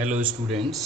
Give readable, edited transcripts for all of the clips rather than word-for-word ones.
Hello students,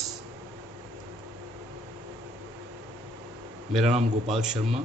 मेरा नाम गोपाल शर्मा।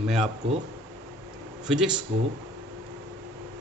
मैं आपको फिजिक्स को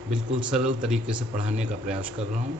बिल्कुल सरल तरीके से पढ़ाने का प्रयास कर रहा हूँ।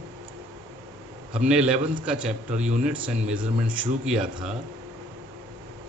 हमने 11th का चैप्टर यूनिट्स एंड मेजरमेंट शुरू किया था,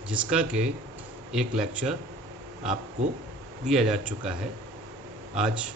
जिसका के एक लेक्चर आपको दिया जा चुका है। आज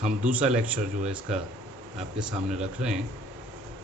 हम दूसरा लेक्चर जो है इसका आपके सामने रख रहे हैं।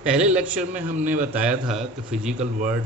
पहले लेक्चर में हमने बताया था कि physical word,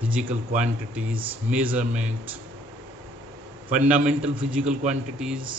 physical quantities, measurement, fundamental physical quantities,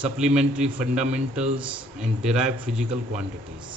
supplementary fundamentals and derive physical quantities,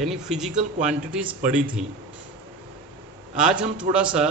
यानी फिजिकल क्वांटिटीज़ पढ़ी थी। आज हम थोड़ा सा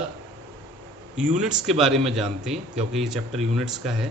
यूनिट्स के बारे में जानते हैं, क्योंकि ये चैप्टर यूनिट्स का है।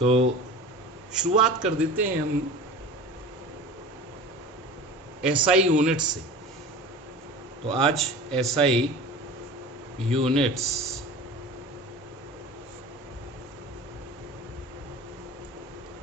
तो शुरुआत कर देते हैं हम एसआई यूनिट्स से। तो आज SI units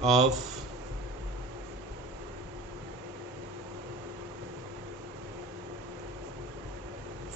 of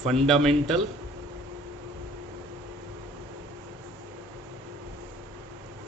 fundamental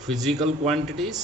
physical quantities,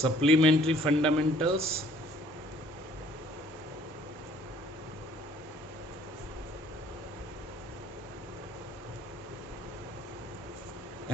supplementary fundamentals,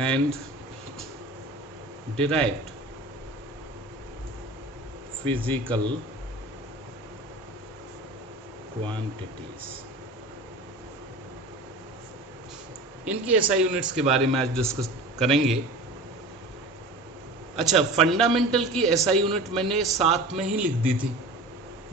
and derived physical quantities। इनकी एसआई यूनिट्स के बारे में आज डिस्कस करेंगे। अच्छा, फंडामेंटल की एसआई यूनिट मैंने साथ में ही लिख दी थी।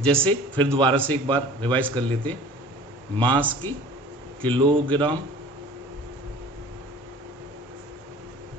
जैसे फिर दोबारा से एक बार रिवाइज कर लेते हैं। मास की किलोग्राम,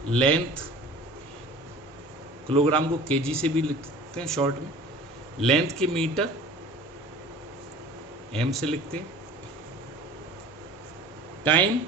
लेंथ, किलोग्राम को केजी से भी लिखते हैं शॉर्ट में, लेंथ की मीटर, एम से लिखते हैं, टाइम,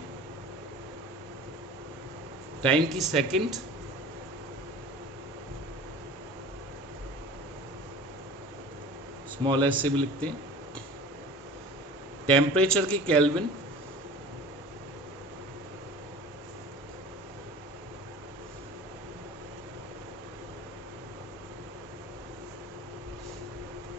टाइम की सेकंड, स्मॉल एस से भी लिखते हैं, टेम्परेचर की केल्विन,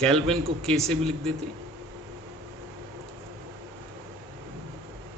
केल्विन को के से भी लिख देते हैं,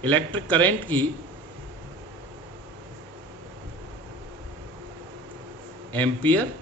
इलेक्ट्रिक करंट की एम्पियर,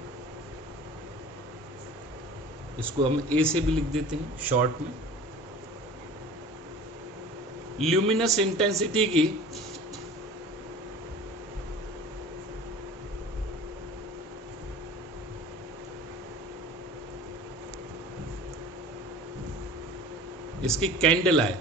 इसको हम ए से भी लिख देते हैं शॉर्ट में, ल्यूमिनस इंटेंसिटी की इसकी कैंडल आए,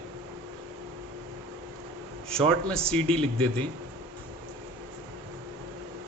शॉर्ट में सी डी लिख देते हैं,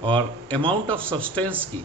और अमाउंट ऑफ सब्सटेंस की,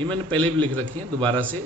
ये मैंने पहले भी लिख रखी है, दोबारा से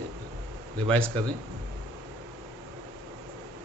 रिवाइज कर रहे हैं।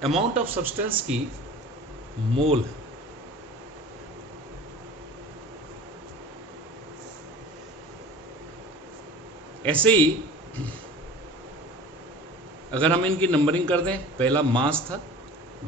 अमाउंट ऑफ सब्सटेंस की मोल है। ऐसे ही अगर हम इनकी नंबरिंग कर दें, पहला मास था,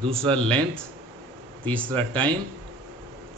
दूसरा लेंथ, तीसरा टाइम,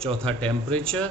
चौथा टेम्परेचर,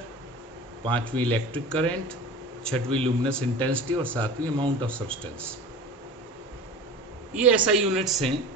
पांचवी इलेक्ट्रिक करंट, छठवीं लुमिनस इंटेंसिटी और सातवीं अमाउंट ऑफ सब्सटेंस। ये एसआई यूनिट्स हैं।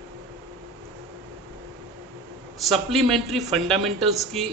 सप्लीमेंट्री फंडामेंटल्स की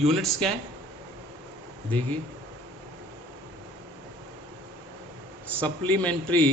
यूनिट्स क्या है देखिए। सप्लीमेंट्री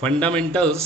फंडामेंटल्स,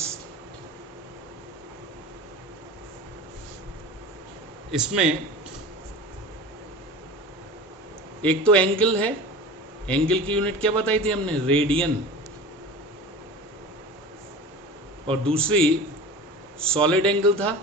इसमें एक तो एंगल है। एंगल की यूनिट क्या बताई थी हमने? रेडियन। और दूसरी सॉलिड एंगल था,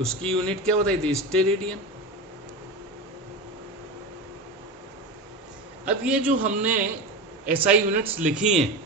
उसकी यूनिट क्या बताई थी? स्टेरेडियन। अब ये जो हमने एसआई यूनिट्स लिखी हैं,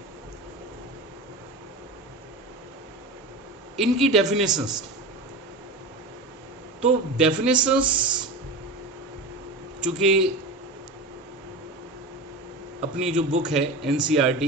इनकी डेफिनेशंस, तो डेफिनेशंस चूँकि अपनी जो बुक है NCERT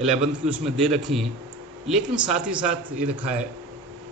11th की उसमें दे रखी हैं, लेकिन साथ ही साथ ये रखा है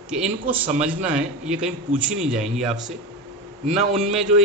कि इनको समझना है, ये कहीं पूछी नहीं जाएंगी आपसे ना। उनमें जो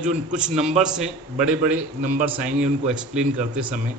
जो कुछ नंबर्स हैं, बड़े बड़े नंबर्स आएंगे उनको एक्सप्लेन करते समय,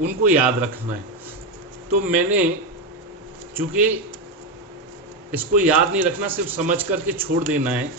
उनको याद रखना है। तो मैंने चूँकि इसको याद नहीं रखना, सिर्फ समझ करके छोड़ देना है,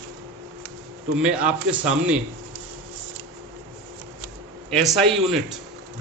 तो मैं आपके सामने SI unit,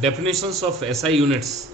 definitions of SI units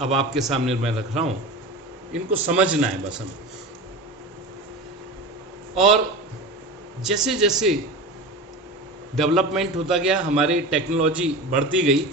अब आपके सामने मैं रख रहा हूँ। इनको समझना है बस हमें। और जैसे जैसे डेवलपमेंट होता गया, हमारी टेक्नोलॉजी बढ़ती गई,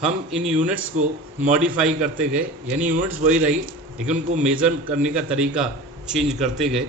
हम इन यूनिट्स को मॉडिफाई करते गए, यानी यूनिट्स वही रही लेकिन उनको मेजर करने का तरीका चेंज करते गए।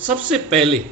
सबसे पहले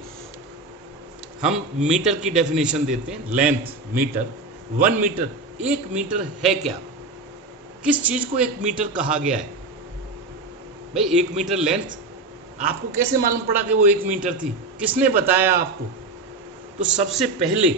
हम मीटर की डेफिनेशन देते हैं, लेंथ मीटर। 1 मीटर, 1 मीटर है क्या? किस चीज़ को 1 मीटर कहा गया है? भाई 1 मीटर लेंथ आपको कैसे मालूम पड़ा कि वो 1 मीटर थी? किसने बताया आपको? तो सबसे पहले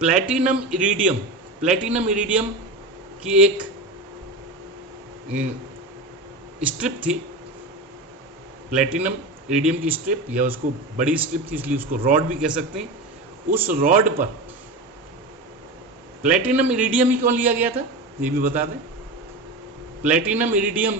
प्लैटिनम इरिडियम, प्लैटिनम इरिडियम की एक स्ट्रिप थी, प्लैटिनम इरिडियम की स्ट्रिप, या उसको बड़ी स्ट्रिप थी इसलिए उसको रॉड भी कह सकते हैं। उस रॉड पर प्लैटिनम इरिडियम ही क्यों लिया गया था ये भी बता दें। प्लैटिनम इरिडियम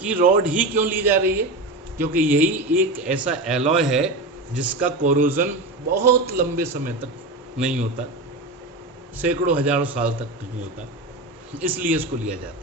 की रॉड ही क्यों ली जा रही है? क्योंकि यही एक ऐसा एलॉय है जिसका कोरोजन बहुत लंबे समय तक नहीं होता, सैकड़ों हजारों साल तक नहीं होता, इसलिए इसको लिया जाता।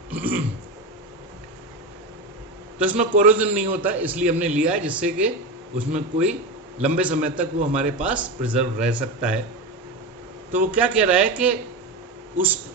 तो इसमें कोरोजन नहीं होता, इसलिए हमने लिया है, जिससे कि उसमें कोई लंबे समय तक वो हमारे पास प्रिजर्व रह सकता है। तो वो क्या कह रहा है कि उस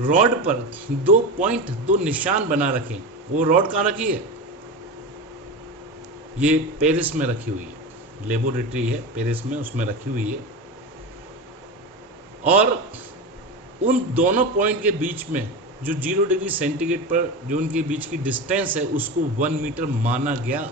रॉड पर 2 पॉइंट, 2 निशान बना रखें। वो रॉड कहाँ रखी है? ये पेरिस में रखी हुई है, लेबोरेटरी है पेरिस में, उसमें रखी हुई है। और उन दोनों पॉइंट के बीच में जो 0 डिग्री सेंटीग्रेड पर जो उनके बीच की डिस्टेंस है उसको 1 मीटर माना गया।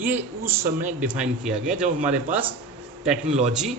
ये उस समय डिफाइन किया गया जब हमारे पास टेक्नोलॉजी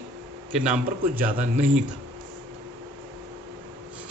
के नाम पर कुछ ज़्यादा नहीं था,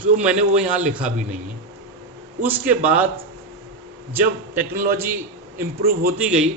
तो मैंने वो यहाँ लिखा भी नहीं है। उसके बाद जब टेक्नोलॉजी इम्प्रूव होती गई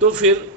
तो फिर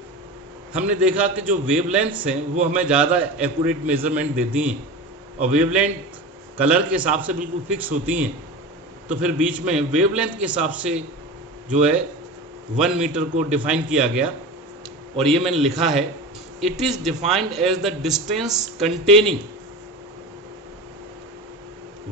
हमने देखा कि जो वेवलेंथ्स हैं वो हमें ज़्यादा एक्यूरेट मेजरमेंट देती हैं, और वेवलेंथ कलर के हिसाब से बिल्कुल फिक्स होती हैं। तो फिर बीच में वेवलेंथ के हिसाब से जो है 1 मीटर को डिफाइन किया गया, और ये मैंने लिखा है, it is defined as the distance containing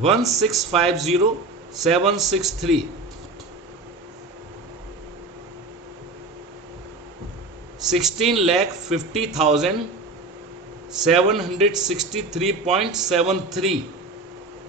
1650763 16,50,763.73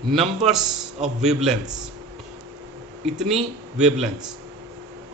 numbers of wavelengths, इतनी wavelengths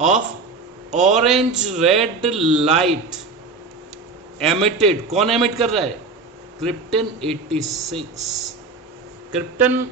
of orange red light emitted. कौन एमिट कर रहा है? क्रिप्टन 86। क्रिप्टन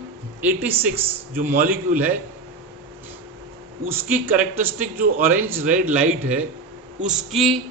86 जो मॉलिक्यूल है उसकी कैरेक्टरिस्टिक जो ऑरेंज रेड लाइट है उसकी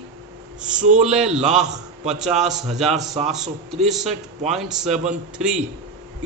16,50,763.73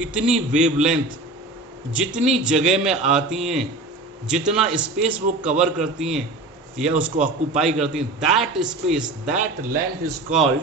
इतनी वेवलेंथ, जितनी जगह में आती हैं, जितना स्पेस वो कवर करती हैं या उसको ऑक्यूपाई करती हैं, that space, that length is called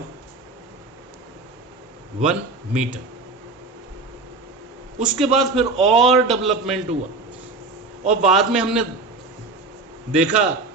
1 metre. उसके बाद फिर और डेवलपमेंट हुआ, और बाद में हमने देखा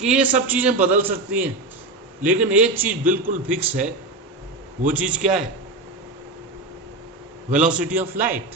कि ये सब चीज़ें बदल सकती हैं, लेकिन एक चीज़ बिल्कुल फिक्स है। वो चीज़ क्या है? Velocity of light.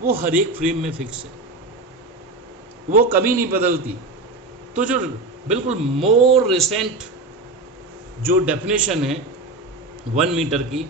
वो हर एक फ्रेम में फिक्स है, वो कभी नहीं बदलती। तो जो बिल्कुल मोर रिसेंट जो डेफिनेशन है 1 मीटर की,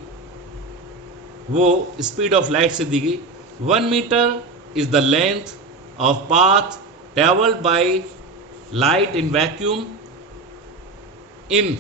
वो स्पीड ऑफ लाइट से दी गई। 1 metre is the length of path travelled by light in vacuum in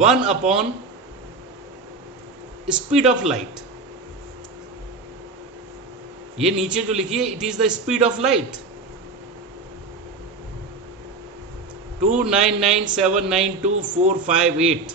1 upon speed of light। ये नीचे जो लिखी है, it is the speed of light. 299792458।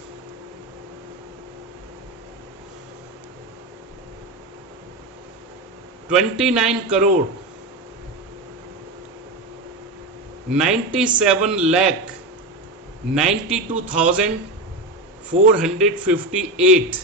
$29 97,92,458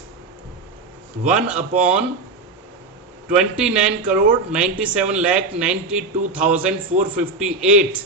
1/29,97,92,458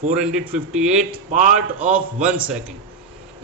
458 part of 1 second.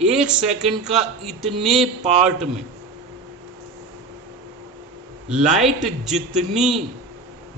1 second का इतने पार्ट में लाइट जितनी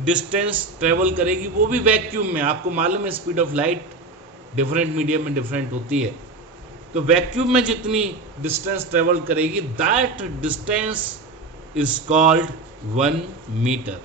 डिस्टेंस ट्रेवल करेगी, वो भी वैक्यूम में। आपको मालूम है speed of light different medium में डिफरेंट होती है। तो वैक्यूम में जितनी डिस्टेंस ट्रेवल करेगी, that distance is called 1 metre.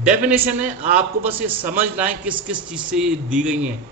Definition है, आपको बस ये समझना है किस किस चीज़ से ये दी गई हैं,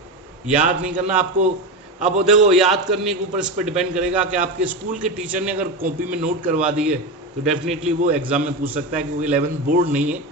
याद नहीं करना आपको। अब वो देखो, याद करने के ऊपर इस पर डिपेंड करेगा कि आपके स्कूल के टीचर ने अगर कॉपी में नोट करवा दी है तो डेफिनेटली वो एग्जाम में पूछ सकता है, क्योंकि 11th बोर्ड नहीं है।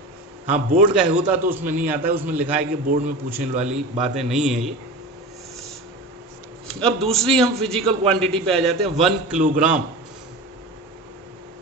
हाँ, बोर्ड का होता तो उसमें नहीं आता है, उसमें लिखा है कि बोर्ड में पूछने वाली बातें नहीं है ये। अब दूसरी हम फिजिकल क्वांटिटी पे आ जाते हैं, 1 किलोग्राम।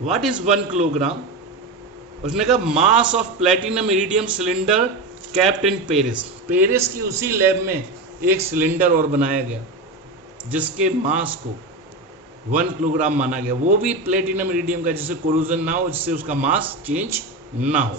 What is 1 kilogram? उसने कहा mass of platinum iridium cylinder kept in Paris. Paris की उसी लैब में एक सिलेंडर और बनाया गया जिसके मास को 1 किलोग्राम माना गया, वो भी प्लेटिनम इरिडियम का, जिससे कोरोजन ना हो, जिससे उसका मास चेंज ना हो।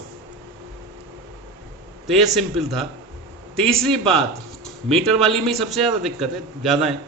तो ये सिंपल था। तीसरी बात, मीटर वाली में ही सबसे ज़्यादा दिक्कत है, ज़्यादा है,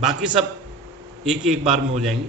बाकी सब एक एक बार में हो जाएंगे।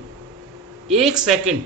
1 सेकंड,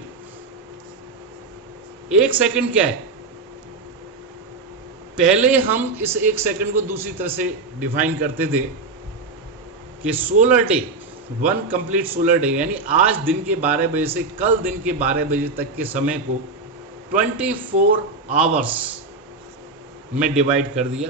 1 सेकंड क्या है? पहले हम इस 1 सेकंड को दूसरी तरह से डिफाइन करते थे कि solar day, 1 complete solar day, यानी आज दिन के 12 बजे से कल दिन के 12 बजे तक के समय को 24 आवर्स में डिवाइड कर दिया,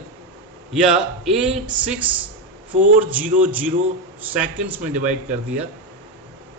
या 86400 सेकंड्स में डिवाइड कर दिया।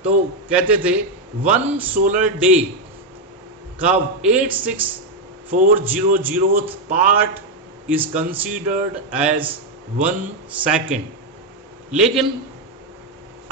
तो कहते थे 1 सोलर डे का 86400th part is considered as 1 second. लेकिन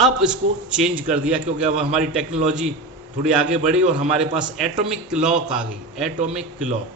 अब इसको चेंज कर दिया, क्योंकि अब हमारी टेक्नोलॉजी थोड़ी आगे बढ़ी और हमारे पास एटॉमिक क्लॉक आ गई। एटॉमिक क्लॉक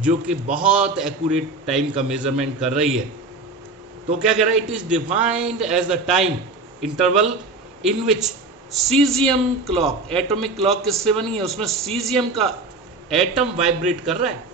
जो कि बहुत एक्यूरेट टाइम का मेजरमेंट कर रही है। तो क्या कह रहा है? It is defined as the time interval in which caesium clock, atomic clock किससे बनी है? उसमें सीजियम का एटम वाइब्रेट कर रहा है,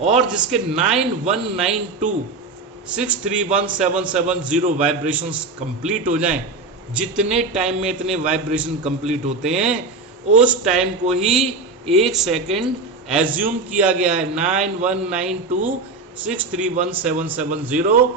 और जिसके 9192631770 वाइब्रेशंस कंप्लीट हो जाएं। जितने टाइम में इतने वाइब्रेशन कंप्लीट होते हैं, उस टाइम को ही 1 सेकेंड एज्यूम किया गया है। 9192631770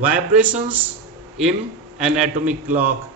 vibrations in an atomic clock.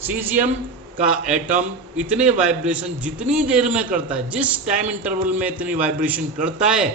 Caesium का एटम इतने वाइब्रेशन जितनी देर में करता है, जिस टाइम इंटरवल में इतनी वाइब्रेशन करता है,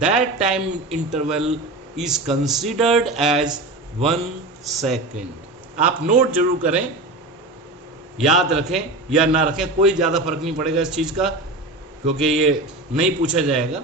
that time interval is considered as 1 second. आप नोट जरूर करें, याद रखें या ना रखें, कोई ज़्यादा फर्क नहीं पड़ेगा इस चीज़ का, क्योंकि ये नहीं पूछा जाएगा।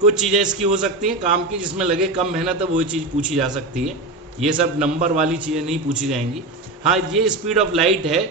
कुछ चीज़ें इसकी हो सकती हैं काम की, जिसमें लगे कम मेहनत है, वही चीज़ पूछी जा सकती है। ये सब नंबर वाली चीज़ें नहीं पूछी जाएंगी। हाँ, ये स्पीड ऑफ लाइट है,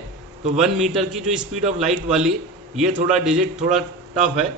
तो 1 मीटर की जो स्पीड ऑफ लाइट वाली, ये थोड़ा डिजिट थोड़ा टफ है,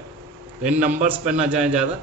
तो इन नंबर्स पर ना जाए ज़्यादा।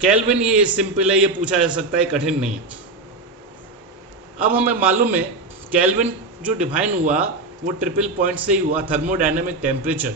केल्विन ये सिंपल है, ये पूछा जा सकता है, कठिन नहीं है। अब हमें मालूम है केल्विन जो डिफाइन हुआ वो ट्रिपल पॉइंट से ही हुआ, थर्मोडायनेमिक टेम्परेचर।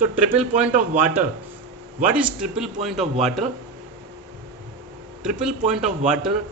तो triple point of water, what is triple point of water? Triple point of water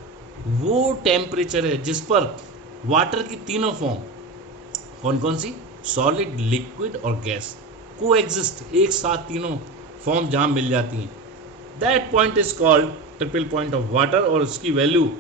वो टेम्परेचर है जिस पर वाटर की तीनों फॉर्म, कौन कौन सी? सॉलिड, लिक्विड और गैस, को एग्जिस्ट, एक साथ तीनों फॉर्म जहां मिल जाती हैं, that point is called triple point of water. और उसकी वैल्यू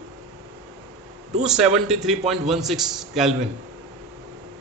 273.16 केल्विन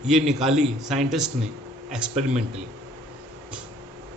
ये निकाली साइंटिस्ट ने एक्सपेरिमेंटली।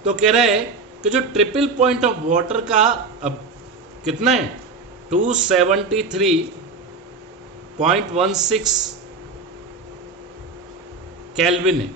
तो कह रहा है कि जो ट्रिपल पॉइंट ऑफ वाटर का अब कितना है? 273.16 केल्विन है।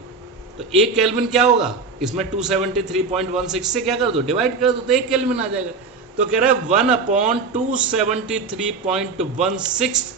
तो 1 केल्विन क्या होगा? इसमें 273.16 से क्या कर दो, डिवाइड कर दो, तो 1 केल्विन आ जाएगा। तो कह रहा है 1/273.16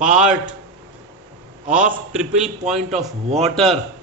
part of triple point of water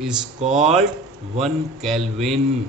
is called 1 kelvin.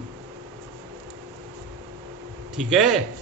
ठीक है,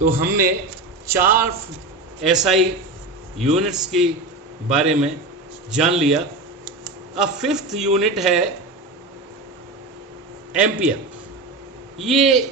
तो हमने 4 SI यूनिट्स के बारे में जान लिया। अब 5th यूनिट है एम्पियर। ये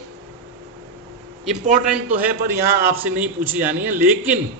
इंपॉर्टेंट तो है पर यहां आपसे नहीं पूछी जानी है, लेकिन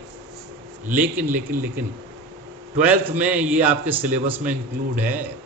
लेकिन लेकिन लेकिन 12th में ये आपके सिलेबस में इंक्लूड है।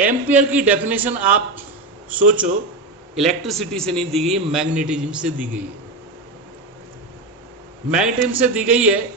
एम्पियर की डेफिनेशन आप सोचो, इलेक्ट्रिसिटी से नहीं दी गई, मैग्नेटिज्म से दी गई है। मैग्नेटिज्म से दी गई है,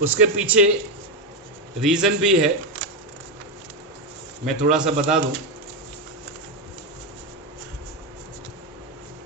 उसके पीछे रीजन भी है, मैं थोड़ा सा बता दूं।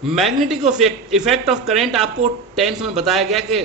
मैग्नेटिक इफेक्ट ऑफ करंट आपको 10th में बताया गया कि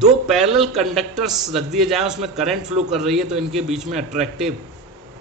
2 पैरेलल कंडक्टर्स रख दिए जाएं, उसमें करंट फ्लो कर रही है, तो इनके बीच में अट्रैक्टिव,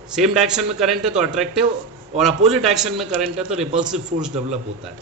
सेम डायरेक्शन में करंट है तो अट्रैक्टिव, और अपोजिट डायरेक्शन में करंट है तो रिपल्सिव फोर्स डेवलप होता है।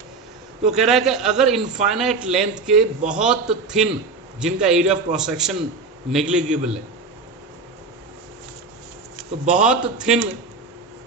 तो कह रहा है कि अगर इनफाइनाइट लेंथ के बहुत थिन, जिनका area of cross section negligible है, तो बहुत थिन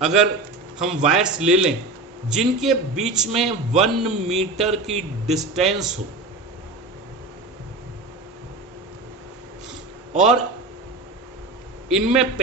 अगर हम वायर्स ले लें जिनके बीच में 1 मीटर की डिस्टेंस हो और इनमें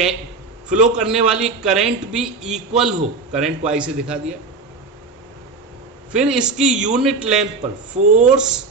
फ्लो करने वाली करंट भी इक्वल हो, करंट को ऐसे दिखा दिया, फिर इसकी यूनिट लेंथ पर, फोर्स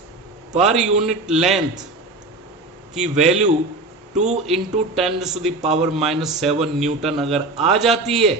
पर यूनिट लेंथ की वैल्यू 2 × 10⁻⁻7 न्यूटन अगर आ जाती है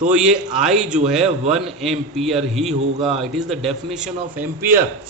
तो ये I जो है 1 एम्पियर ही होगा। It is the definition of ampere.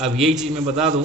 अब यही चीज मैं बता दूं,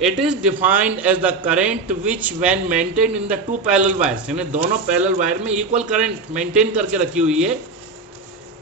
it is defined as the current which when maintain in the 2 parallel wires, यानी दोनों पैरेलल वायर में इक्वल करंट मेंटेन करके रखी हुई है,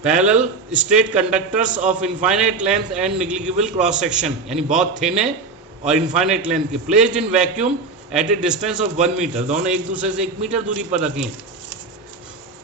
parallel straight conductors of infinite length and negligible cross section, यानी बहुत थिन है और इनफाइनाइट लेंथ की, placed in vacuum at a distance of 1 metre, दोनों एक दूसरे से 1 मीटर दूरी पर रखें।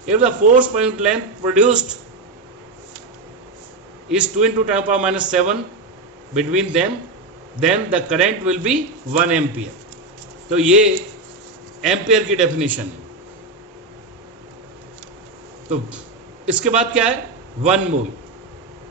If the force per unit length produced is 2 × 10⁻⁻7 between them, then the current will be 1 ampere. तो ये एम्पियर की डेफिनेशन है। तो इसके बाद क्या है, 1 मोल।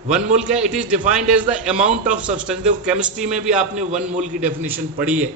1 मोल क्या है, it is defined as the amount of substance. देखो केमिस्ट्री में भी आपने 1 मोल की डेफिनेशन पढ़ी है,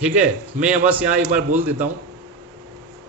ठीक है, मैं बस यहां एक बार बोल देता हूं।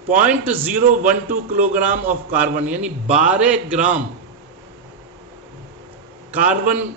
0.012 किलोग्राम ऑफ कार्बन, यानी 12 gram carbon,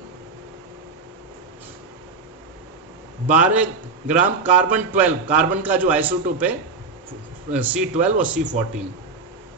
12 gram carbon 12, carbon का जो आइसोटोप है C12 और C14,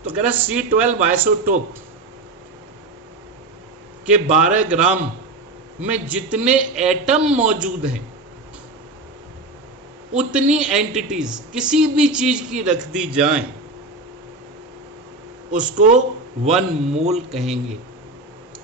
तो कह रहा है C12 आइसोटोप के 12 ग्राम में जितने एटम मौजूद हैं उतनी एंटिटीज किसी भी चीज की रख दी जाएं उसको 1 मोल कहेंगे।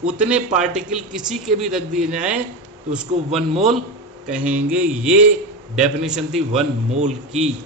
उतने पार्टिकल किसी के भी रख दिए जाएं तो उसको 1 मोल कहेंगे। ये डेफिनेशन थी 1 मोल की।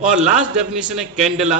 और लास्ट डेफिनेशन है कैंडेला।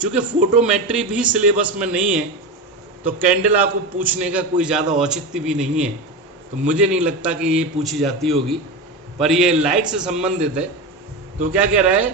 चूंकि फोटोमेट्री भी सिलेबस में नहीं है तो कैंडेला को पूछने का कोई ज़्यादा औचित्य भी नहीं है, तो मुझे नहीं लगता कि ये पूछी जाती होगी, पर ये लाइट से संबंधित है। तो क्या कह रहा है,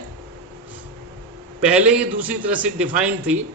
पहले ये दूसरी तरह से डिफाइंड थी,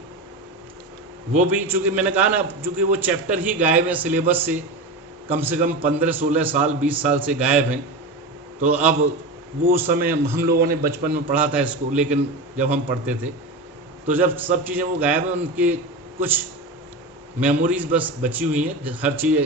वो भी चूंकि मैंने कहा ना, चूंकि वो चैप्टर ही गायब है सिलेबस से कम 15-16 साल 20 साल से गायब हैं, तो अब वो समय हम लोगों ने बचपन में पढ़ा था इसको, लेकिन जब हम पढ़ते थे तो जब सब चीज़ें वो गायब हैं, उनकी कुछ मेमोरीज बस बची हुई हैं, हर चीज़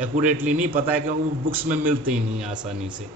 एक्यूरेटली नहीं पता है क्योंकि वो बुक्स में मिलते ही नहीं आसानी से।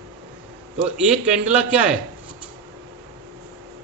तो एक कैंडेला क्या है,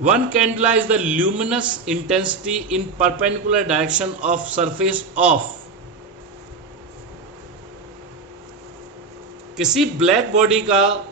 1 candela is the luminous intensity in perpendicular direction of surface of किसी ब्लैक बॉडी का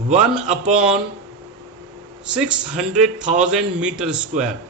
1/600,000 मीटर स्क्वायर,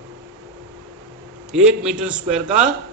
1 मीटर स्क्वायर का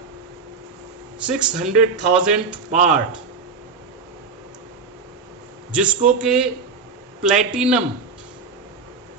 600,000 पार्ट, जिसको के प्लेटिनम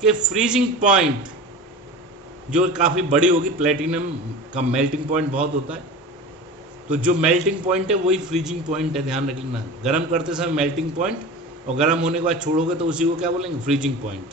के फ्रीजिंग पॉइंट जो काफ़ी बड़ी होगी, प्लेटिनम का मेल्टिंग पॉइंट बहुत होता है, तो जो मेल्टिंग पॉइंट है वही फ्रीजिंग पॉइंट है, ध्यान रख लेना। गर्म करते समय मेल्टिंग पॉइंट, और गर्म होने के बाद छोड़ोगे तो उसी को क्या बोलेंगे, फ्रीजिंग पॉइंट।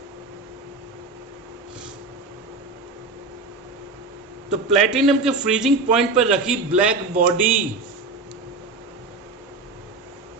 तो प्लेटिनम के फ्रीजिंग पॉइंट पर रखी ब्लैक बॉडी,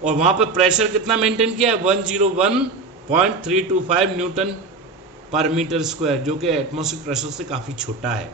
और वहां पर प्रेशर कितना मेंटेन किया है, 101.325 न्यूटन पर मीटर स्क्वायर, जो कि एटमॉस्फेरिक प्रेशर से काफ़ी छोटा है।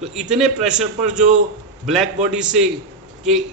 तो इतने प्रेशर पर जो ब्लैक बॉडी से के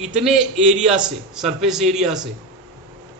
इतने एरिया से, सरफेस एरिया से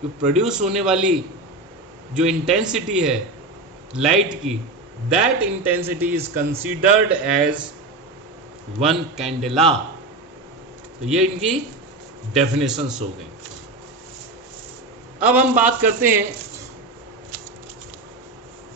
जो प्रोड्यूस होने वाली जो इंटेंसिटी है लाइट की, that intensity is considered as 1 candela. तो ये इनकी डेफिनेशंस हो गई। अब हम बात करते हैं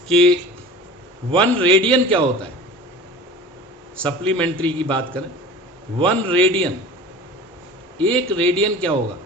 कि 1 रेडियन क्या होता है। सप्लीमेंट्री की बात करें, 1 रेडियन, 1 रेडियन क्या होगा।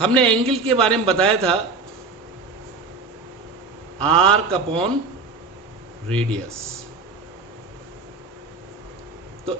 हमने एंगल के बारे में बताया था, आर्क अपॉन रेडियस। तो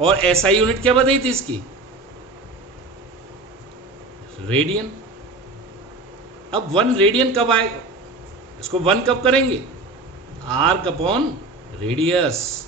और एसआई यूनिट क्या बताई थी इसकी, रेडियन। अब 1 रेडियन कब आएगा, इसको 1 कब करेंगे, आर्क अपॉन रेडियस,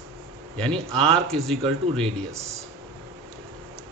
यानी arc is equal to radius.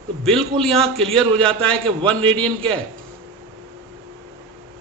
तो बिल्कुल यहां क्लियर हो जाता है कि 1 रेडियन क्या है,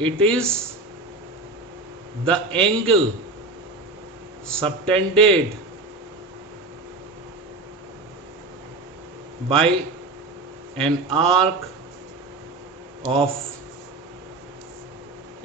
it is the angle subtended by an arc of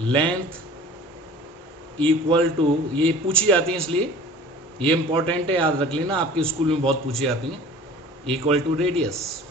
length equal to, ये पूछी जाती है इसलिए ये इंपॉर्टेंट है, याद रख लेना, आपके स्कूल में बहुत पूछी जाती हैं, equal to radius.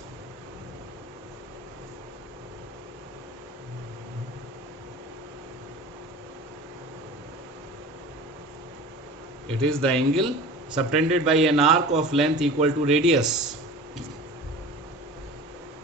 It is the angle subtended by an arc of length equal to radius.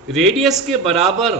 Radius के बराबर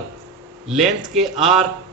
लेंथ के आर्क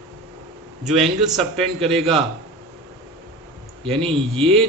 जो एंगल सबटेंड करेगा, यानी ये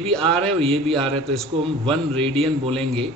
भी आर है और ये भी आर है, तो इसको हम 1 रेडियन बोलेंगे।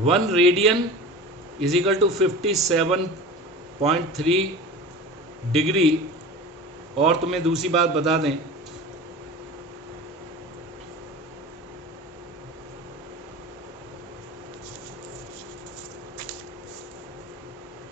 1 radian is equal to 57.3 degree. और तुम्हें दूसरी बात बता दें,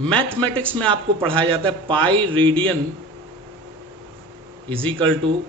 मैथमेटिक्स में आपको पढ़ाया जाता है pi radian is equal to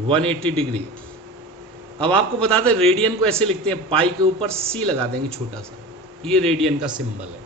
180 degree. अब आपको बता दें, रेडियन को ऐसे लिखते हैं, पाई के ऊपर सी लगा देंगे छोटा सा, ये रेडियन का सिंबल है,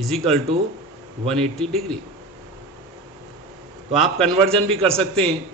इज इक्वल टू 180 डिग्री। तो आप कन्वर्जन भी कर सकते हैं,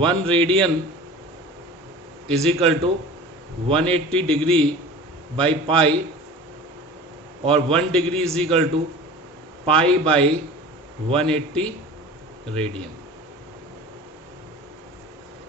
1 radian is equal to 180 degree by pi, और 1 degree is equal to pi by 180 radian.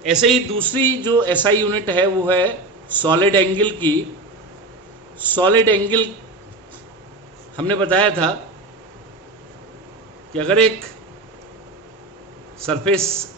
ऐसे ही दूसरी जो एसआई यूनिट है वो है सॉलिड एंगल की। सॉलिड एंगल हमने बताया था कि अगर एक सरफेस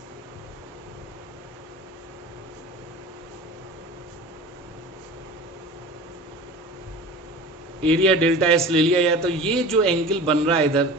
एरिया डेल्टा एस ले लिया जाए, तो ये जो एंगल बन रहा है इधर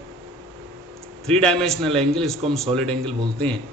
3 डायमेंशनल एंगल, इसको हम सॉलिड एंगल बोलते हैं।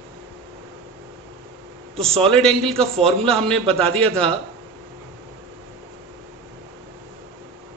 तो सॉलिड एंगल का फॉर्मूला हमने बता दिया था,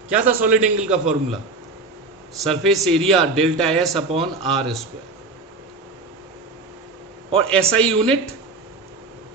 क्या था सॉलिड एंगल का formula, surface area delta S upon R square. और एसआई यूनिट,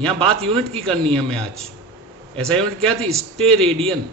यहां बात यूनिट की करनी है हमें आज। एसआई यूनिट क्या थी, स्टेरेडियन।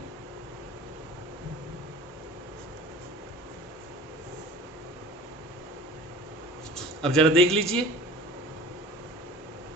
अब जरा देख लीजिए,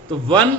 तो 1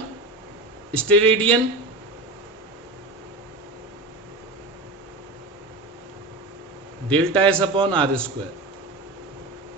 steradian delta S upon R square.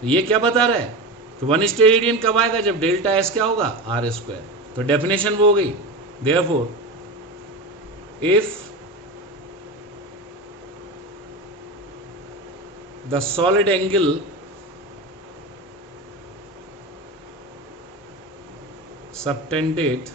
ये क्या बता रहा है, तो 1 स्टेरेडियन कब आएगा, जब डेल्टा एस क्या होगा, आर स्क्वायर। तो डेफिनेशन वो हो गई, therefore if the solid angle subtended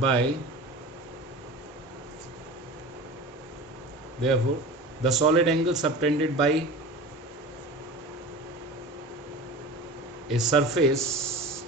by, therefore the solid angle subtended by a surface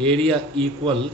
area equal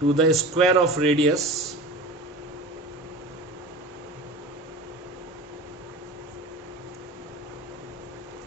to the square of radius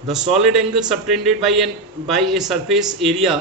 the solid angle subtended by a surface area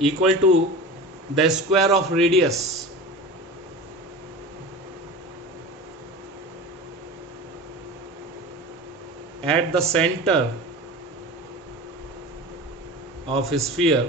equal to the square of radius at the center of a sphere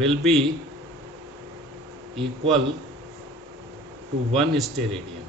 will be equal to 1 steradian.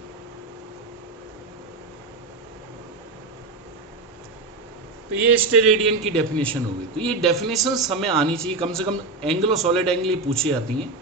तो ये steradian की definition हो गई। तो ये definitions हमें आनी चाहिए, कम से कम एंगल और सॉलिड एंगल ही पूछी जाती हैं।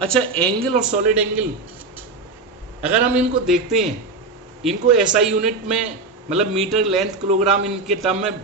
अच्छा, एंगल और सॉलिड एंगल अगर हम इनको देखते हैं, इनको एसआई यूनिट में मतलब मीटर लेंथ किलोग्राम इनके टर्म में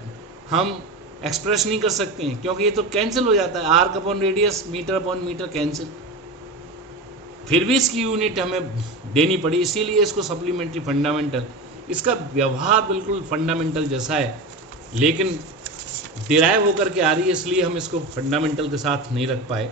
हम एक्सप्रेस नहीं कर सकते हैं, क्योंकि ये तो कैंसिल हो जाता है, arc upon radius metre upon metre cancel. फिर भी इसकी यूनिट हमें देनी पड़ी, इसीलिए इसको सप्लीमेंट्री फंडामेंटल, इसका व्यवहार बिल्कुल फंडामेंटल जैसा है लेकिन डिराइव होकर के आ रही है, इसलिए हम इसको फंडामेंटल के साथ नहीं रख पाए।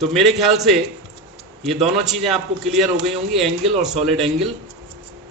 तो मेरे ख्याल से ये दोनों चीज़ें आपको क्लियर हो गई होंगी, एंगल और सॉलिड एंगल,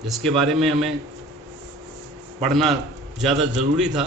जिसके बारे में हमें पढ़ना ज़्यादा ज़रूरी था।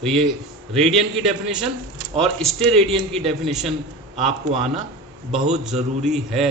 तो ये रेडियन की डेफिनेशन और स्टेरेडियन की डेफिनेशन आपको आना बहुत ज़रूरी है,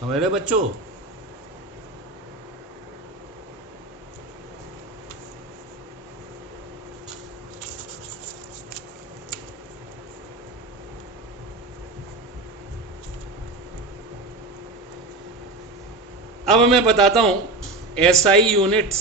समझ रहे बच्चों? अब मैं बताता हूं SI units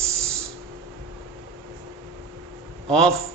of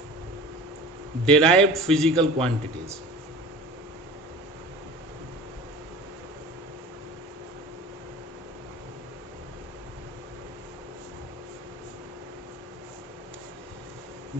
derived physical quantities।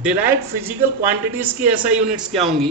derived physical quantities की ऐसा यूनिट्स क्या होंगी?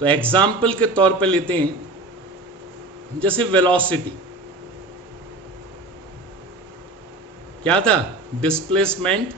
तो एग्जाम्पल के तौर पे लेते हैं, जैसे वेलोसिटी क्या था? Displacement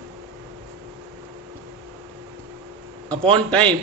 upon time.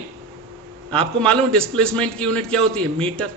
आपको मालूम डिस्प्लेसमेंट की यूनिट क्या होती है? मीटर।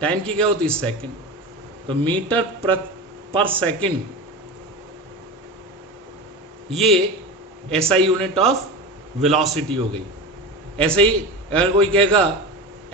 टाइम की क्या होती है? सेकंड। तो मीटर पर सेकंड ये एसआई यूनिट ऑफ वेलोसिटी हो गई। ऐसे ही अगर कोई कहेगा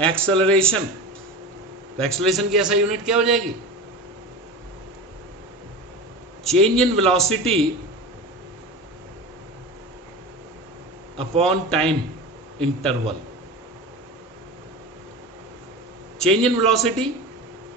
एक्सेलरेशन, तो एक्सेलरेशन की एसआई यूनिट क्या हो जाएगी? Change in velocity upon time interval. Change in velocity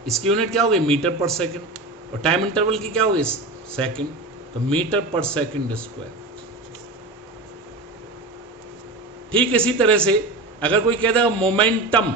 इसकी यूनिट क्या होगी? मीटर पर सेकंड, और टाइम इंटरवल की क्या होगी? सेकंड। तो मीटर पर सेकंड स्क्वायर। ठीक इसी तरह से अगर कोई कहता है मोमेंटम,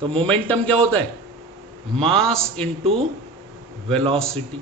तो मोमेंटम क्या होता है? Mass into velocity.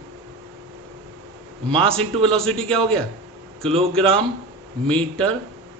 Mass into velocity क्या हो गया? किलोग्राम मीटर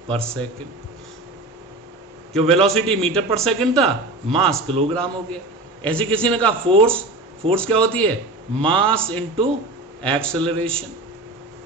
पर सेकंड। जो वेलोसिटी मीटर पर सेकंड था, मास किलोग्राम हो गया। ऐसे किसी ने कहा फोर्स, फोर्स क्या होती है? Mass into acceleration.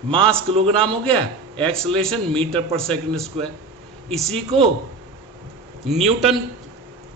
Mass kilogram हो गया, एक्सेलरेशन मीटर पर सेकंड स्क्वायर। इसी को न्यूटन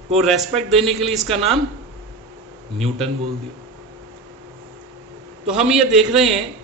को रेस्पेक्ट देने के लिए इसका नाम न्यूटन बोल दिया। तो हम ये देख रहे हैं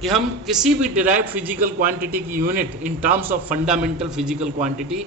कि हम किसी भी डिराइव्ड फिजिकल क्वांटिटी की unit in terms of fundamental physical quantity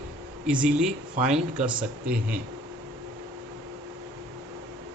easily find कर सकते हैं।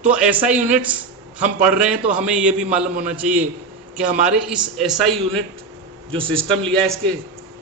तो एसआई यूनिट्स हम पढ़ रहे हैं, तो हमें यह भी मालूम होना चाहिए कि हमारे इस एसआई यूनिट जो सिस्टम लिया है, इसके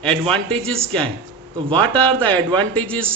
एडवांटेजेस क्या हैं। तो what are the advantages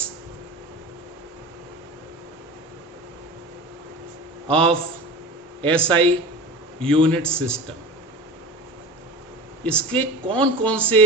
of SI unit system? इसके कौन कौन से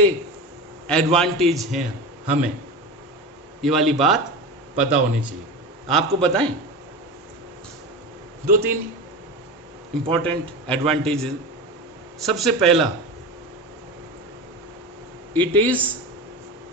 एडवांटेज हैं, हमें ये वाली बात पता होनी चाहिए। आपको बताएं, दो तीन इंपॉर्टेंट एडवांटेज। सबसे पहला, इट इज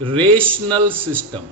रेशनल सिस्टम।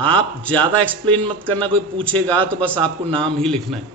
आप ज़्यादा एक्सप्लेन मत करना, कोई पूछेगा तो बस आपको नाम ही लिखना है।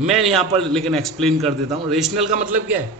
मैं यहाँ पर लेकिन एक्सप्लेन कर देता हूँ। रेशनल का मतलब क्या है?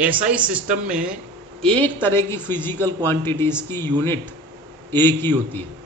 ऐसा ही सिस्टम में एक तरह की फिजिकल क्वांटिटीज की यूनिट एक ही होती है।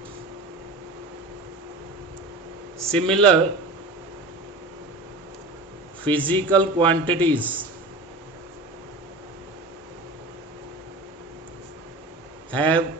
Similar physical quantities have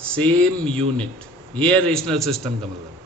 same unit. ये है रेशनल सिस्टम का मतलब।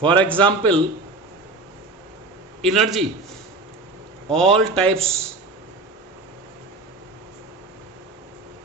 For example, energy, all types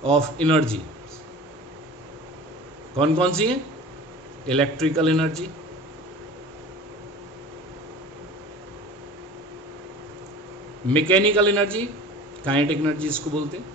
of energy कौन कौन सी है? Electrical energy, mechanical energy, kinetic energy इसको बोलते हैं,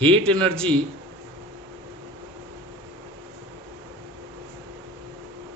heat energy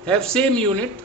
have same unit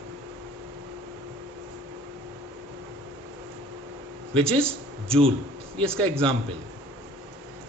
which is joule. ये इसका एग्जाम्पल है।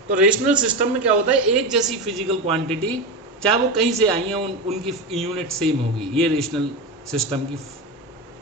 तो रेशनल सिस्टम में क्या होता है, एक जैसी फिजिकल क्वांटिटी चाहे वो कहीं से आई हैं, उनकी यूनिट सेम होगी। ये रेशनल सिस्टम की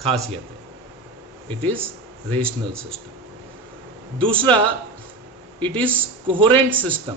खासियत है। It is rational system. दूसरा, इट इज कोहेरेंट सिस्टम।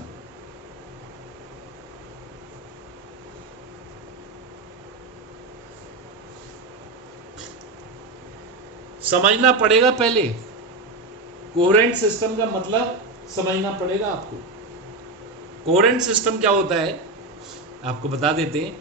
समझना पड़ेगा पहले, कोहेरेंट सिस्टम का मतलब समझना पड़ेगा आपको। कोहेरेंट सिस्टम क्या होता है आपको बता देते हैं।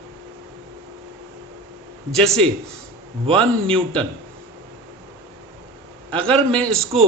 जैसे 1 न्यूटन, अगर मैं इसको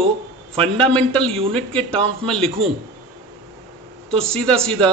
फंडामेंटल यूनिट के टर्म्स में लिखूं तो सीधा सीधा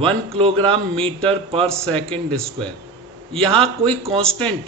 1 किलोग्राम मीटर पर सेकंड स्क्वायर। यहां कोई कांस्टेंट,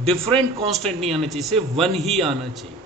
डिफरेंट कांस्टेंट नहीं आना चाहिए, सिर्फ 1 ही आना चाहिए।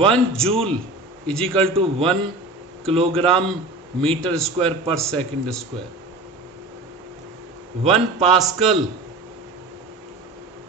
1 joule is equal to 1 kilogram metre square पर second square. 1 pascal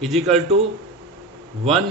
is equal to 1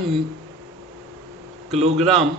kilogram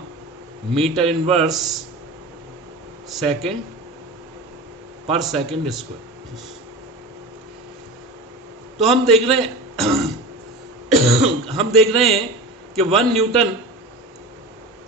metre inverse second पर सेकंड स्क्वायर। तो हम देख रहे हैं हम देख रहे हैं कि 1 न्यूटन,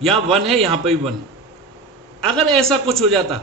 यहां 1 है, यहां पर भी 1। अगर ऐसा कुछ हो जाता,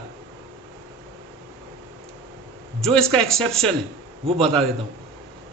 जो इसका एक्सेप्शन है वो बता देता हूं।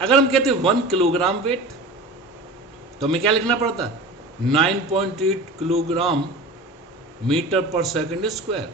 अगर हम कहते 1 किलोग्राम वेट, तो हमें क्या लिखना पड़ता? 9.8 किलोग्राम मीटर पर सेकंड स्क्वायर।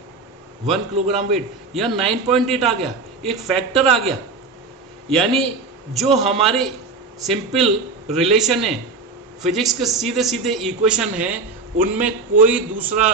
1 किलोग्राम वेट, यहां 9.8 आ गया, एक फैक्टर आ गया। यानी जो हमारे सिंपल रिलेशन है, फिजिक्स के सीधे सीधे इक्वेशन है, उनमें कोई दूसरा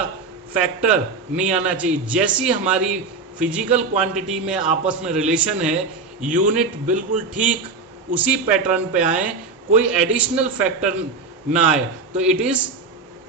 फैक्टर नहीं आना चाहिए। जैसी हमारी फिजिकल क्वांटिटी में आपस में रिलेशन है, यूनिट बिल्कुल ठीक उसी पैटर्न पे आए, कोई एडिशनल फैक्टर ना आए, तो इट इज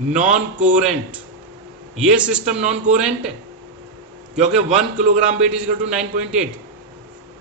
नॉन कोहेरेंट। ये सिस्टम नॉन कोहेरेंट है क्योंकि 1 kilogram weight is equal to 9.8।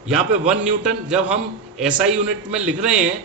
यहां पे 1 न्यूटन, जब हम एसआई यूनिट में लिख रहे हैं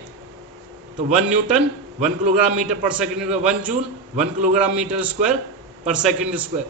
तो 1 न्यूटन 1 किलोग्राम मीटर पर second, 1 joule 1 kilogram metre square पर सेकंड स्क्वायर।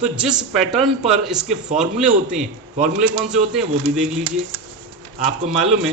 तो जिस पैटर्न पर इसके फॉर्मूले होते हैं, फॉर्मूले कौन से होते हैं वो भी देख लीजिए। आपको मालूम है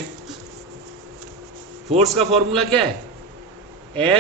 फोर्स का फॉर्मूला क्या है?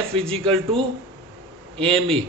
F equal to M A.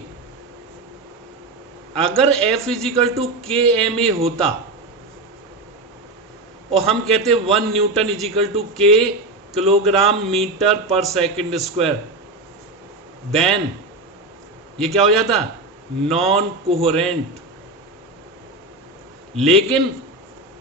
अगर F equal to K M A होता और हम कहते 1 newton equal to K kilogram metre पर सेकंड स्क्वायर, देन ये क्या हो जाता? Non coherent. लेकिन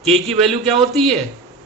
के की वैल्यू क्या होती है?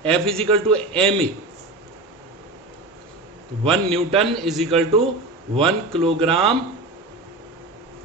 F equal to M A. 1 newton is equal to 1 kilogram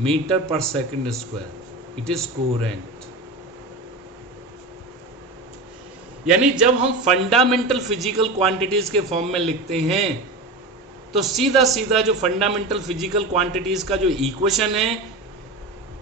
metre पर second square. It is coherent. यानी जब हम फंडामेंटल फिजिकल क्वांटिटीज के फॉर्म में लिखते हैं तो सीधा सीधा जो फंडामेंटल फिजिकल क्वांटिटीज का जो इक्वेशन है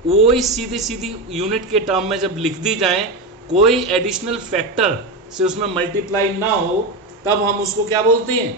वो ही सीधी सीधी यूनिट के टर्म में जब लिख दी जाए, कोई एडिशनल फैक्टर से उसमें मल्टीप्लाई ना हो, तब हम उसको क्या बोलते हैं,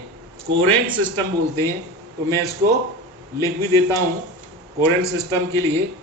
कोहेरेंट सिस्टम बोलते हैं। तो मैं इसको लिख भी देता हूं कोहेरेंट सिस्टम के लिए,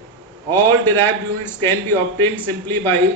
all derived units can be obtained simply by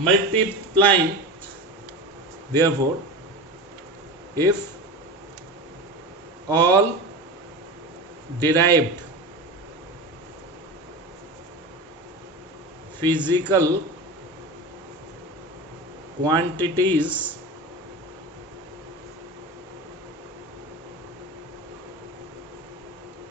multiplying, therefore if all derived physical quantities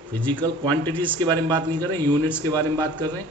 physical quantities के बारे में बात नहीं कर रहे हैं, यूनिट्स के बारे में बात कर रहे हैं।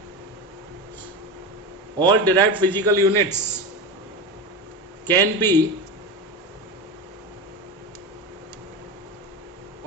All derived physical units can be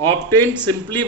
obtained simply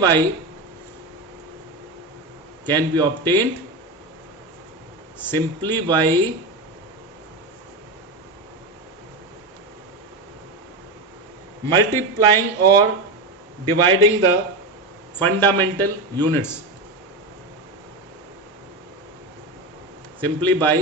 by multiplying or dividing the fundamental units, simply by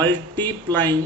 multiplying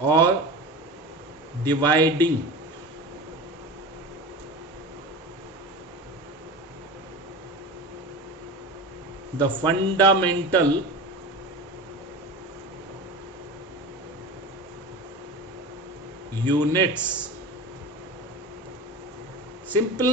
or dividing the fundamental units, simple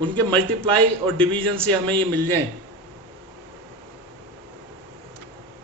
उनके मल्टीप्लाई और डिवीजन से हमें ये मिल जाए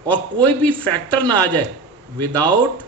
और कोई भी फैक्टर ना आ जाए, without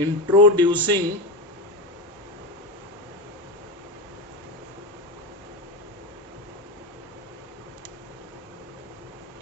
introducing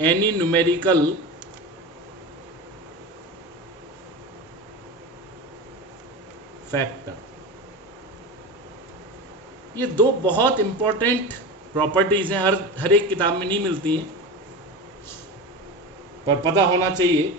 any numerical factor। ये दो बहुत इंपॉर्टेंट प्रॉपर्टीज हैं, हर एक किताब में नहीं मिलती हैं, पर पता होना चाहिए।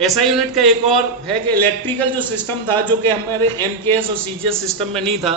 एसआई यूनिट का एक और है कि इलेक्ट्रिकल जो सिस्टम था, जो कि हमारे एमकेएस और सीजीएस सिस्टम में नहीं था,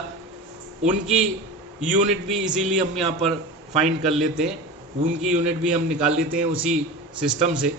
उनकी यूनिट भी इजीली हम यहाँ पर फाइंड कर लेते हैं, उनकी यूनिट भी हम निकाल लेते हैं उसी सिस्टम से।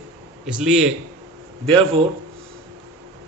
इसलिए therefore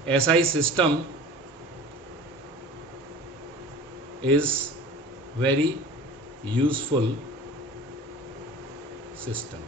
SI system is very useful system.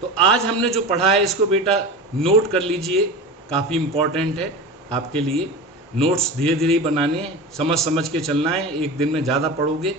तो आज हमने जो पढ़ा है इसको बेटा नोट कर लीजिए, काफ़ी इम्पॉर्टेंट है आपके लिए। नोट्स धीरे धीरे बनाने हैं, समझ समझ के चलना है। एक दिन में ज़्यादा पढ़ोगे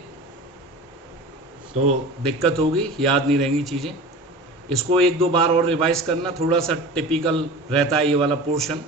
तो दिक्कत होगी, याद नहीं रहेंगी चीज़ें। इसको एक दो बार और रिवाइज करना, थोड़ा सा टिपिकल रहता है ये वाला पोर्शन।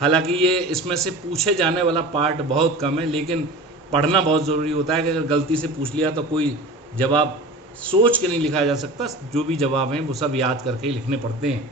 हालांकि ये इसमें से पूछे जाने वाला पार्ट बहुत कम है, लेकिन पढ़ना बहुत ज़रूरी होता है कि अगर गलती से पूछ लिया तो कोई जवाब सोच के नहीं लिखा जा सकता, जो भी जवाब हैं वो सब याद करके ही लिखने पड़ते हैं।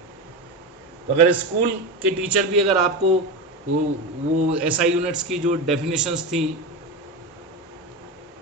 तो अगर स्कूल के टीचर भी अगर आपको वो एसआई यूनिट्स की जो डेफिनेशंस थी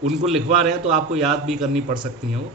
उनको लिखवा रहे हैं तो आपको याद भी करनी पड़ सकती हैं वो,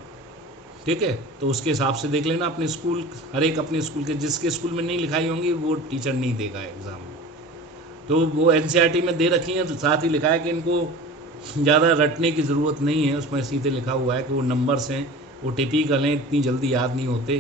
ठीक है। तो उसके हिसाब से देख लेना अपने स्कूल, हर एक अपने स्कूल के, जिसके स्कूल में नहीं लिखाई होंगी वो टीचर नहीं देगा एग्ज़ाम में। तो वो एनसीईआरटी में दे रखी हैं, तो साथ ही लिखा है कि इनको ज़्यादा रटने की ज़रूरत नहीं है, उसमें सीधे लिखा हुआ है कि वो नंबर्स हैं, वो टिपिकल हैं, इतनी जल्दी याद नहीं होते,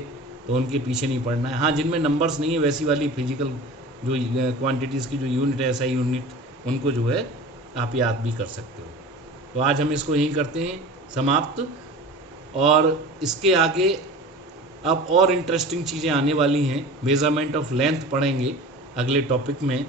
तो उनके पीछे नहीं पड़ना है। हाँ, जिनमें नंबर्स नहीं है वैसी वाली फिजिकल जो क्वांटिटीज़ की जो यूनिट है, एसआई यूनिट, उनको जो है आप याद भी कर सकते हो। तो आज हम इसको यहीं करते हैं समाप्त, और इसके आगे अब और इंटरेस्टिंग चीज़ें आने वाली हैं। मेज़रमेंट ऑफ लेंथ पढ़ेंगे अगले टॉपिक में,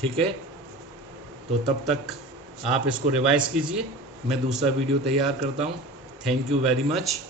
ठीक है। तो तब तक आप इसको रिवाइज कीजिए, मैं दूसरा वीडियो तैयार करता हूँ। Thank you very much.